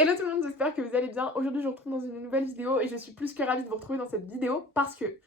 Hello tout le monde, j'espère que vous allez bien. Aujourd'hui je vous retrouve dans une nouvelle vidéo et je suis plus que ravie de vous retrouver dans cette vidéo parce que,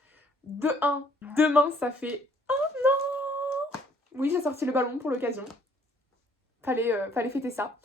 de 1, demain ça fait un an. Oui, j'ai sorti le ballon pour l'occasion. Fallait fêter ça.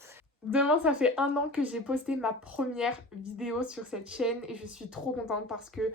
Demain ça fait un an que j'ai posté ma première vidéo sur cette chaîne et je suis trop contente parce que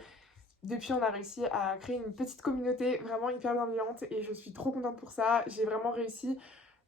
depuis on a réussi à créer une petite communauté vraiment hyper bienveillante et je suis trop contente pour ça. J'ai vraiment réussi,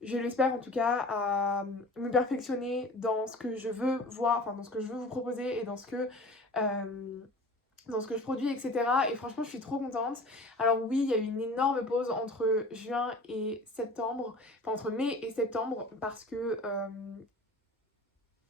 je l'espère en tout cas, à me perfectionner dans ce que je veux voir, enfin dans ce que je veux vous proposer et dans ce que je produis, etc. Et franchement, je suis trop contente. Alors oui, il y a eu une énorme pause entre juin et septembre, enfin entre mai et septembre, parce que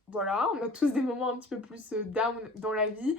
voilà, on a tous des moments un petit peu plus down dans la vie.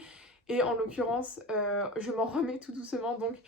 Et en l'occurrence, je m'en remets tout doucement, donc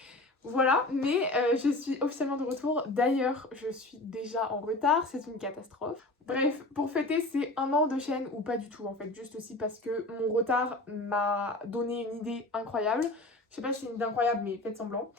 voilà. Mais je suis officiellement de retour. D'ailleurs, je suis déjà en retard, c'est une catastrophe. Bref, pour fêter ces un an de chaîne, ou pas du tout en fait, juste aussi parce que mon retard m'a donné une idée incroyable. Je sais pas si c'est une idée incroyable, mais faites semblant.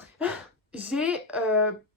J'ai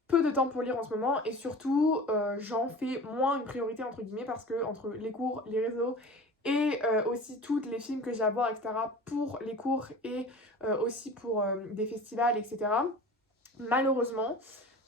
peu de temps pour lire en ce moment et surtout j'en fais moins une priorité entre guillemets parce que entre les cours, les réseaux et aussi toutes les films que j'ai à voir, etc. pour les cours et aussi pour des festivals, etc. Malheureusement,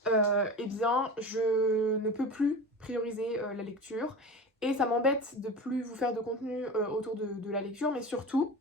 eh bien je ne peux plus prioriser la lecture et ça m'embête de plus vous faire de contenu autour de la lecture, mais surtout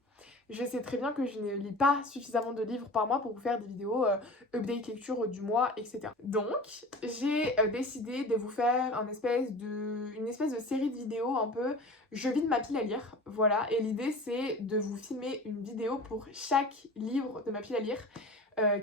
je sais très bien que je ne lis pas suffisamment de livres par mois pour vous faire des vidéos update lecture du mois, etc. Donc, j'ai décidé de vous faire une espèce de série de vidéos un peu je vide ma pile à lire, voilà. Et l'idée c'est de vous filmer une vidéo pour chaque livre de ma pile à lire.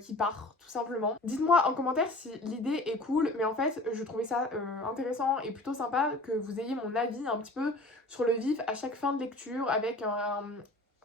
Qui part tout simplement. Dites-moi en commentaire si l'idée est cool, mais en fait je trouvais ça intéressant et plutôt sympa que vous ayez mon avis un petit peu sur le vif à chaque fin de lecture avec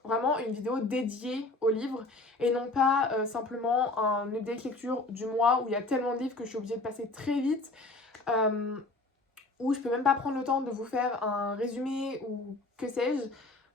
vraiment une vidéo dédiée au livre et non pas simplement un update lecture du mois où il y a tellement de livres que je suis obligée de passer très vite, où je peux même pas prendre le temps de vous faire un résumé ou que sais-je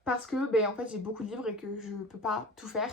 parce que en fait j'ai beaucoup de livres et que je peux pas tout faire.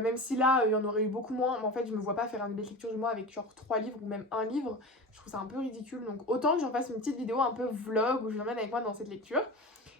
Même si là il y en aurait eu beaucoup moins, mais en fait je me vois pas faire un update lecture du mois avec genre 3 livres ou même un livre, je trouve ça un peu ridicule, donc autant que j'en fasse une petite vidéo un peu vlog où je l'emmène avec moi dans cette lecture.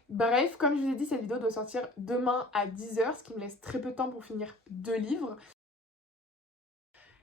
Bref, comme je vous ai dit, cette vidéo doit sortir demain à 10h, ce qui me laisse très peu de temps pour finir 2 livres.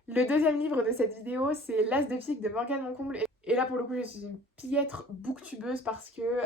Le deuxième livre de cette vidéo, c'est L'As de pique de Morgane Moncomble. Et là, pour le coup, je suis une piètre booktubeuse parce que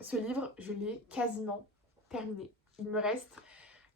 ce livre, je l'ai quasiment terminé. Il me reste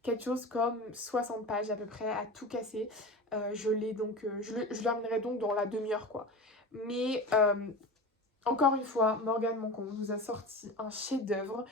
quelque chose comme 60 pages à peu près à tout casser. Je le terminerai donc dans la demi-heure, quoi. Mais encore une fois, Morgane Moncomble nous a sorti un chef-d'œuvre.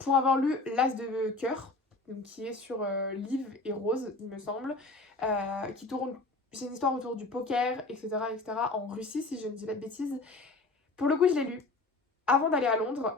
Pour avoir lu L'As de cœur, qui est sur Liv et Rose, il me semble, qui tourne. C'est une histoire autour du poker, etc., etc., en Russie, si je ne dis pas de bêtises. Pour le coup, je l'ai lu avant d'aller à Londres,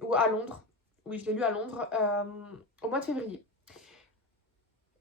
ou à Londres. Oui, je l'ai lu à Londres, au mois de février.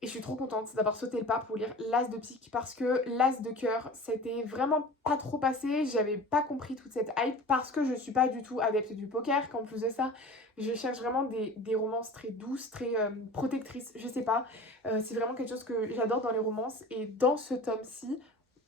Et je suis trop contente d'avoir sauté le pas pour lire L'As de pique parce que L'As de cœur, c'était vraiment pas trop passé. J'avais pas compris toute cette hype parce que je suis pas du tout adepte du poker. Qu'en plus de ça, je cherche vraiment des romances très douces, très protectrices. Je sais pas, c'est vraiment quelque chose que j'adore dans les romances. Et dans ce tome-ci,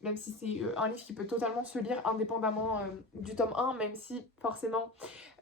même si c'est un livre qui peut totalement se lire indépendamment du tome 1, même si forcément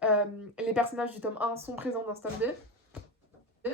les personnages du tome 1 sont présents dans ce tome 2.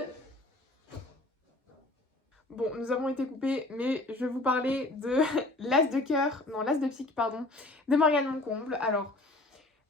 Bon, nous avons été coupés, mais je vais vous parler de L'As de cœur, non, L'As de pique, pardon, de Morgane Moncomble. Alors,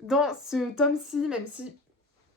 dans ce tome-ci, même si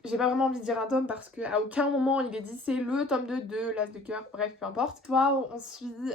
j'ai pas vraiment envie de dire un tome parce qu'à aucun moment il est dit c'est le tome 2 de L'As de cœur, bref, peu importe. Toi, on suit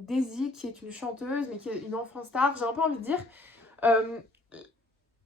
Daisy, qui est une chanteuse, mais qui est une enfant star. J'ai un peu envie de dire, euh,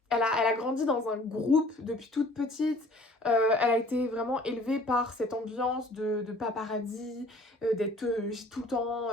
elle a grandi dans un groupe depuis toute petite. Elle a été vraiment élevée par cette ambiance de paparazzi, d'être tout le temps.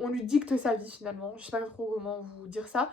On lui dicte sa vie finalement. Je sais pas trop comment vous dire ça.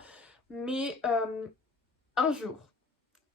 Mais un jour,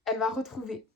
elle va retrouver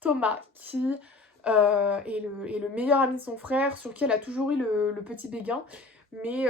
Thomas qui est le meilleur ami de son frère, sur qui elle a toujours eu le petit béguin. Mais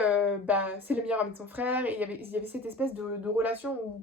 c'est le meilleur ami de son frère. Et il y avait cette espèce de relation où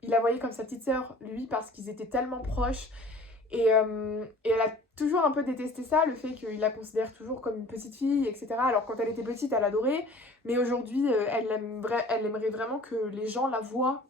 il la voyait comme sa petite sœur, lui, parce qu'ils étaient tellement proches. Et elle a toujours un peu détesté ça, le fait qu'il la considère toujours comme une petite fille, etc. Alors quand elle était petite, elle adorait, mais aujourd'hui, elle aimerait vraiment que les gens la voient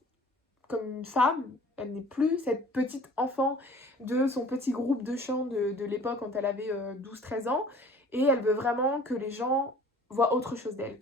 comme une femme, Elle n'est plus cette petite enfant de son petit groupe de chant de l'époque quand elle avait 12-13 ans. Et elle veut vraiment que les gens voient autre chose d'elle.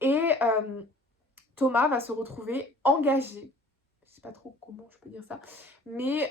Et Thomas va se retrouver engagé. Je sais pas trop comment je peux dire ça. Mais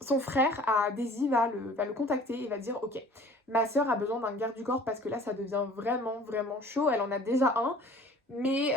son frère, à Daisy, va le contacter et va dire « Ok, ma sœur a besoin d'un garde du corps parce que là, ça devient vraiment, vraiment chaud. Elle en a déjà un. Mais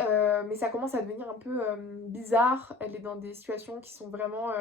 ça commence à devenir un peu bizarre. Elle est dans des situations qui sont vraiment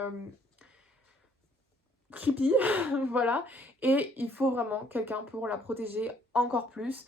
creepy, voilà. Et il faut vraiment quelqu'un pour la protéger encore plus. »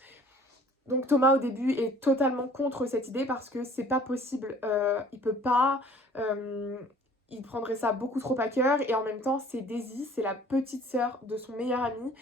Donc Thomas au début est totalement contre cette idée parce que c'est pas possible, il peut pas, il prendrait ça beaucoup trop à cœur et en même temps c'est Daisy, c'est la petite sœur de son meilleur ami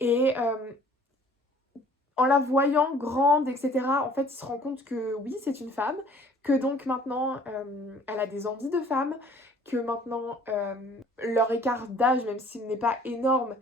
et en la voyant grande etc. en fait il se rend compte que oui c'est une femme, que donc maintenant elle a des envies de femme, que maintenant leur écart d'âge même s'il n'est pas énorme,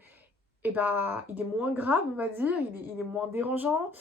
et bah il est moins grave on va dire, il est moins dérangeant.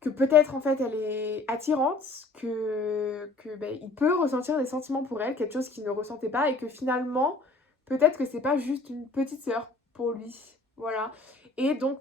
Que peut-être en fait elle est attirante, que ben, il peut ressentir des sentiments pour elle, quelque chose qu'il ne ressentait pas, et que finalement peut-être que c'est pas juste une petite sœur pour lui, voilà. Et donc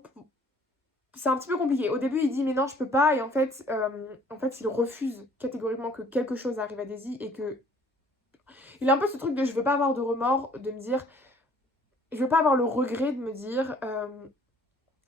c'est un petit peu compliqué. Au début il dit mais non je peux pas, et en fait il refuse catégoriquement que quelque chose arrive à Daisy, et que il a un peu ce truc de je veux pas avoir de remords, de me dire je veux pas avoir le regret de me dire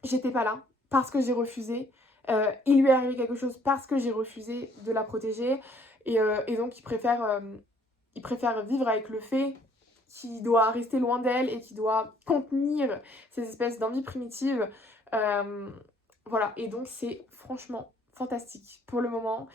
j'étais pas là parce que j'ai refusé. Il lui est arrivé quelque chose parce que j'ai refusé de la protéger. Et donc il préfère vivre avec le fait qu'il doit rester loin d'elle et qu'il doit contenir ces espèces d'envies primitives. Voilà, et donc c'est franchement fantastique pour le moment.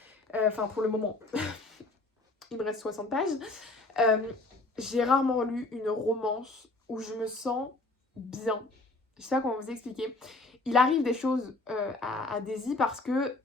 Enfin, pour le moment, il me reste 60 pages. J'ai rarement lu une romance où je me sens bien. Je sais pas comment vous expliquer. Il arrive des choses à Daisy parce que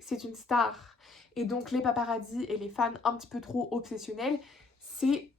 c'est une star. Et donc les paparazzis et les fans un petit peu trop obsessionnels, c'est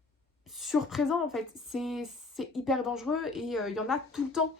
surprésent en fait. C'est hyper dangereux et il y en a tout le temps.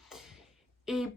Et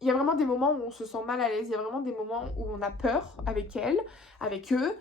il y a vraiment des moments où on se sent mal à l'aise, il y a vraiment des moments où on a peur avec elle, avec eux.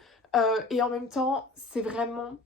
Et en même temps, c'est vraiment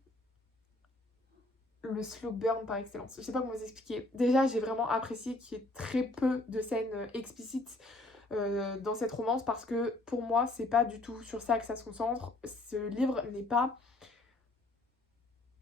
le slow burn par excellence. Je sais pas comment vous expliquer. Déjà, j'ai vraiment apprécié qu'il y ait très peu de scènes explicites dans cette romance parce que pour moi, c'est pas du tout sur ça que ça se concentre. Ce livre n'est pas.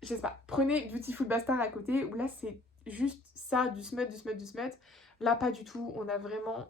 Je sais pas. Prenez Beautiful Bastard à côté où là, c'est juste ça, du smut, du smut, du smut. Là, pas du tout. On a vraiment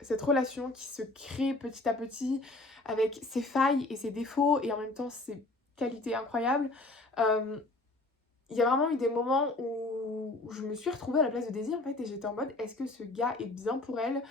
cette relation qui se crée petit à petit avec ses failles et ses défauts et en même temps ses qualités incroyables. Il y a vraiment eu des moments où je me suis retrouvée à la place de Daisy en fait et j'étais en mode est-ce que ce gars est bien pour elle,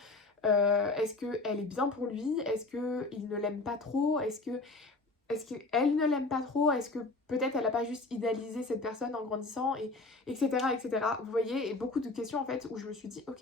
est-ce qu'elle est bien pour lui, est-ce qu'il ne l'aime pas trop, est-ce qu'elle ne l'aime pas trop, est-ce que peut-être elle n'a pas juste idéalisé cette personne en grandissant, et etc etc. Vous voyez, et beaucoup de questions en fait où je me suis dit ok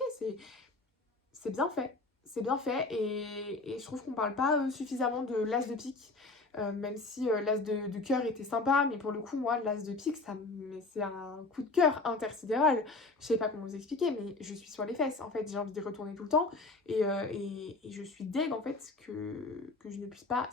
c'est bien fait, c'est bien fait, et je trouve qu'on parle pas suffisamment de l'as de pique, même si l'as de cœur était sympa, mais pour le coup moi l'as de pique c'est un coup de cœur intersidéral. Je sais pas comment vous expliquer, mais je suis sur les fesses en fait, j'ai envie d'y retourner tout le temps, et je suis deg en fait que je ne puisse pas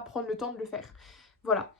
prendre le temps de le faire. Voilà.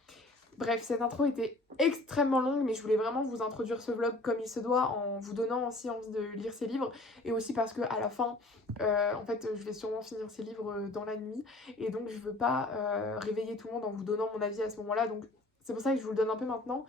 Bref, cette intro était extrêmement longue, mais je voulais vraiment vous introduire ce vlog comme il se doit, en vous donnant aussi envie de lire ces livres, et aussi parce que à la fin, en fait, je vais sûrement finir ces livres dans la nuit, et donc je veux pas réveiller tout le monde en vous donnant mon avis à ce moment-là, donc c'est pour ça que je vous le donne un peu maintenant.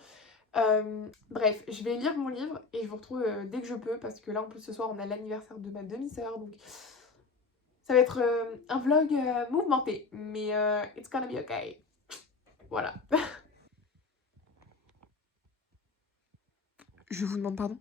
Bref, je vais lire mon livre, et je vous retrouve dès que je peux, parce que là, en plus, ce soir, on a l'anniversaire de ma demi-sœur, donc ça va être un vlog mouvementé, mais it's gonna be okay. Voilà. Je vous demande pardon.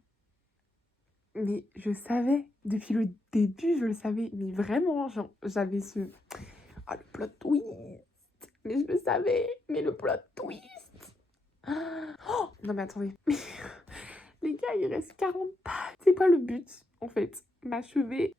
Mais je savais, depuis le début, je le savais. Mais vraiment, genre, j'avais ce... Ah, le plot twist. Mais je le savais. Mais le plot twist. Oh non mais attendez. Les gars, il reste 40 pages. C'est quoi le but, en fait? M'achever.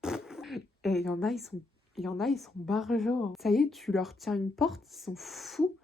Et il y en a, ils sont barjots. Ça y est, tu leur tiens une porte, ils sont fous.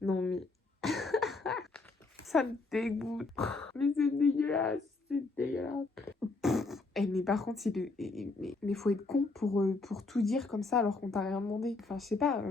Non mais... Ça me dégoûte. Mais c'est dégueulasse. C'est dégueulasse. Mais par contre, mais faut être con pour tout dire comme ça alors qu'on t'a rien demandé. Enfin, je sais pas.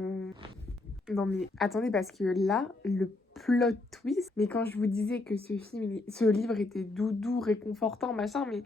Non mais attendez, parce que là, le plot twist, mais quand je vous disais que ce livre était doudou, réconfortant, machin, mais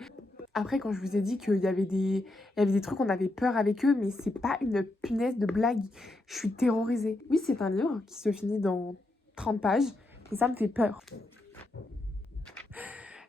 après quand je vous ai dit qu'il il y avait des trucs, on avait peur avec eux, mais c'est pas une punaise de blague, je suis terrorisée. Oui, c'est un livre qui se finit dans 30 pages, et ça me fait peur.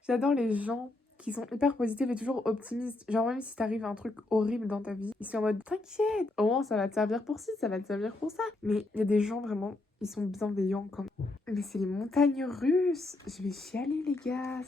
J'adore les gens qui sont hyper positifs et toujours optimistes. Genre, même si t'arrive un truc horrible dans ta vie, ils sont en mode t'inquiète, au moins ça va te servir pour ci, ça va te servir pour ça. Mais il y a des gens vraiment, ils sont bienveillants comme. Mais c'est les montagnes russes. Je vais chialer, les gars.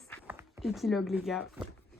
Épilogue, les gars.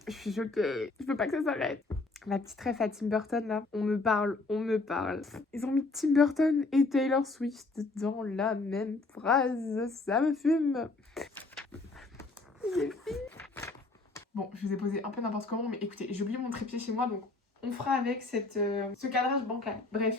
Je suis choquée. Je veux pas que ça s'arrête. La petite ref à Tim Burton, là, on me parle, on me parle. Ils ont mis Tim Burton et Taylor Swift dans la même phrase. Ça me fume. J'ai fini. Bon, je vous ai posé un peu n'importe comment, mais écoutez, j'ai oublié mon trépied chez moi, donc on fera avec ce cadrage bancal. Bref,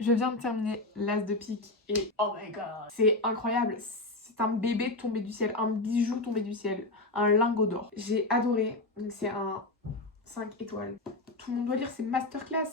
je viens de terminer l'as de pique et oh my god, c'est incroyable. C'est un bébé tombé du ciel, un bijou tombé du ciel, un lingot d'or. J'ai adoré, donc c'est un 5 étoiles. Tout le monde doit lire, c'est masterclass.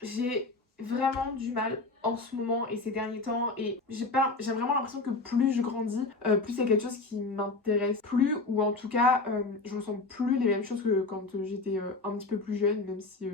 J'ai vraiment du mal en ce moment et ces derniers temps, et j'ai vraiment l'impression que plus je grandis, plus c'est quelque chose qui m'intéresse plus, ou en tout cas je ressens plus les mêmes choses que quand j'étais un petit peu plus jeune, même si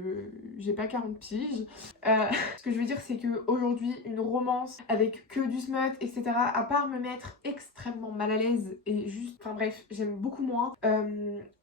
j'ai pas 40 piges. Ce que je veux dire, c'est que aujourd'hui, une romance avec que du smut, etc., à part me mettre extrêmement mal à l'aise et juste, enfin bref, j'aime beaucoup moins.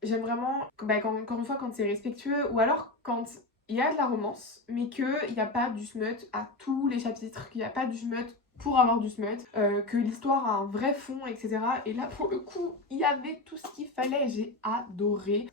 J'aime vraiment, encore une fois, quand c'est respectueux, ou alors quand il y a de la romance, mais qu'il n'y a pas du smut à tous les chapitres, qu'il n'y a pas du smut pour avoir du smut, que l'histoire a un vrai fond, etc. Et là, pour le coup, il y avait tout ce qu'il fallait. J'ai adoré.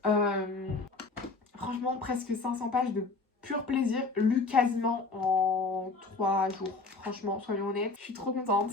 Franchement, presque 500 pages de pur plaisir, lu quasiment en 3 jours. Franchement, soyons honnêtes, je suis trop contente.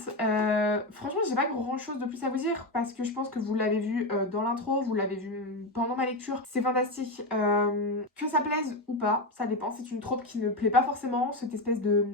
Franchement, j'ai pas grand chose de plus à vous dire parce que je pense que vous l'avez vu dans l'intro, vous l'avez vu pendant ma lecture. C'est fantastique. Que ça plaise ou pas, ça dépend. C'est une trope qui ne plaît pas forcément, cette espèce de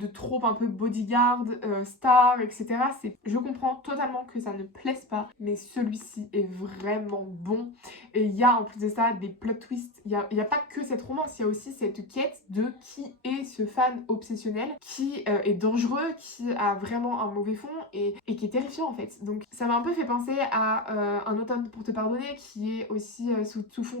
trope un peu bodyguard, star, etc. Je comprends totalement que ça ne plaise pas, mais celui-ci est vraiment bon. Et il y a en plus de ça des plot twists. Il y a pas que cette romance, il y a aussi cette quête de qui est ce fan obsessionnel, qui est dangereux, qui a vraiment un mauvais fond et qui est terrifiant en fait. Donc ça m'a un peu fait penser à Un automne pour te pardonner, qui est aussi sous fond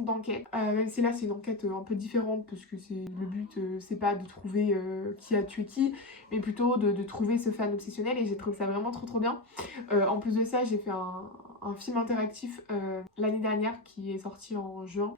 d'enquête. Même si là c'est une enquête un peu différente, parce que le but c'est pas de trouver qui a tué qui, mais plutôt de trouver ce fan obsessionnel, et j'ai trouvé ça vraiment trop bien. En plus de ça, j'ai fait un film interactif l'année dernière qui est sorti en juin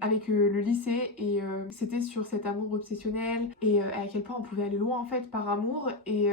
avec le lycée, et c'était sur cet amour obsessionnel et à quel point on pouvait aller loin en fait par amour, et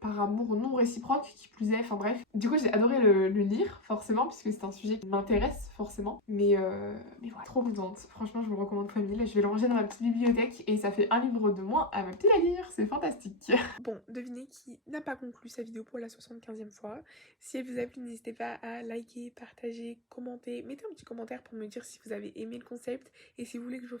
par amour non réciproque qui plus est, enfin bref. Du coup j'ai adoré le lire forcément puisque c'est un sujet qui m'intéresse forcément, mais voilà, trop contente. Franchement je vous le recommande très mille, je vais le ranger dans ma petite bibliothèque et ça fait un livre de moins à ma pile à lire, c'est fantastique. Bon, devinez qui n'a pas conclu sa vidéo pour la 75e fois. Si elle vous a plu, n'hésitez pas à liker, partager, commenter, mettez un petit commentaire pour me dire si vous avez aimé le concept et si vous voulez que je vous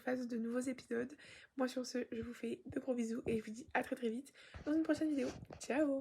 fasse de nouveaux épisodes. Moi sur ce, je vous fais de gros bisous et je vous dis à très vite dans une prochaine vidéo. Ciao!